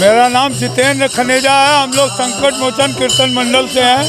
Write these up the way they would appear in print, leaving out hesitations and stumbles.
मेरा नाम जितेंद्र खनेजा है। हम लोग संकट मोचन कीर्तन मंडल से हैं।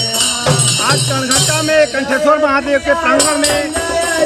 आज कनघटा में कंठेश्वर महादेव के प्रांगण में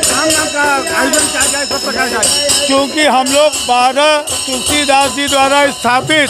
रामनाम का आयोजन किया गया, सब प्रकार का। क्योंकि हम लोग 12 तुलसीदास जी द्वारा स्थापित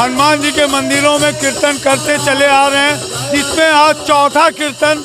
हनुमान जी के मंदिरों में कीर्तन करते चले आ रहे हैं, जिसमें आज चौथा कीर्तन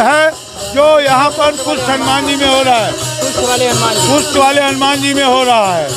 है जो यहाँ पर पुष्ट हनुमान जी में हो रहा है। पुष्ट वाले हनुमान जी में हो रहा है।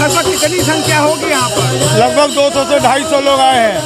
लगभग कितनी संख्या होगी यहाँ पर? लगभग 200 से 250 लोग आए हैं।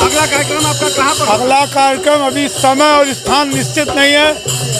अगला कार्यक्रम आपका कहाँ पर? अगला कार्यक्रम अभी समय और स्थान निश्चित नहीं है।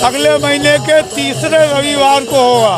अगले महीने के तीसरे रविवार को होगा।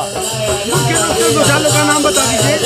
मुख्य रूप से 2 सालों का नाम बता दीजिए।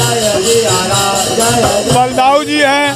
बलदाऊ जी हैं,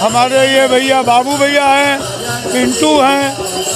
हमारे ये भैया बाबू भैया हैं, पिंटू हैं,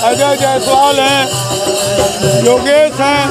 अजय जायसवाल हैं, योगेश हैं,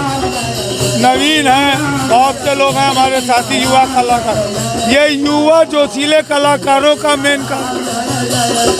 नवीन हैं, बहुत से लोग हैं हमारे साथी युवा कलाकार। ये युवा जोशीले कलाकारों का मेन काम।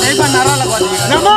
एक बार नारा लगवा दीजिए। नमो